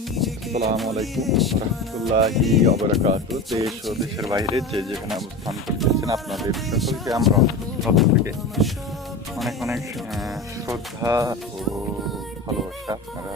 আসসালামু আলাইকুম রহমতুল্লাহি ওবারাকাতু। দেশ ও দেশের বাইরে যে যেখানে অবস্থান করতেছেন আপনাদের সকলকে আমরা পক্ষ থেকে অনেক অনেক শ্রদ্ধা ও ভালোবাসা। আপনারা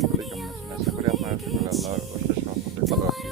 সকলে কেমন আছেন? আশা করি আপনারা সকলে আল্লাহর অশেষ রহমতে ভালো আছি।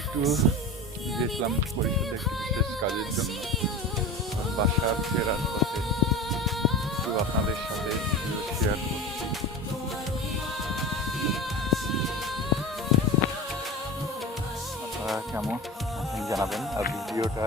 একটু গিয়েছিলাম পরিষদে একটি বিশেষ কাজের জন্য। বাসার ফেরার পথে একটু আপনাদের সাথে ভিডিও শেয়ার করছি। আপনারা কেমন আছেন জানাবেন, আর ভিডিওটা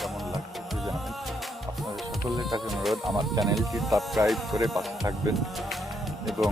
কেমন লাগছে জানাবেন। আপনাদের সকলের কাছে অনুরোধ, আমার চ্যানেলটি সাবস্ক্রাইব করে পাশে থাকবেন এবং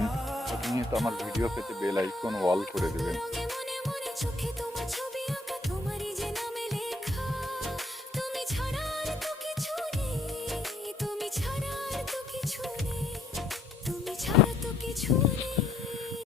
প্রতিনিয়ত আমার ভিডিও পেতে বেল আইকন অল করে দেবেন।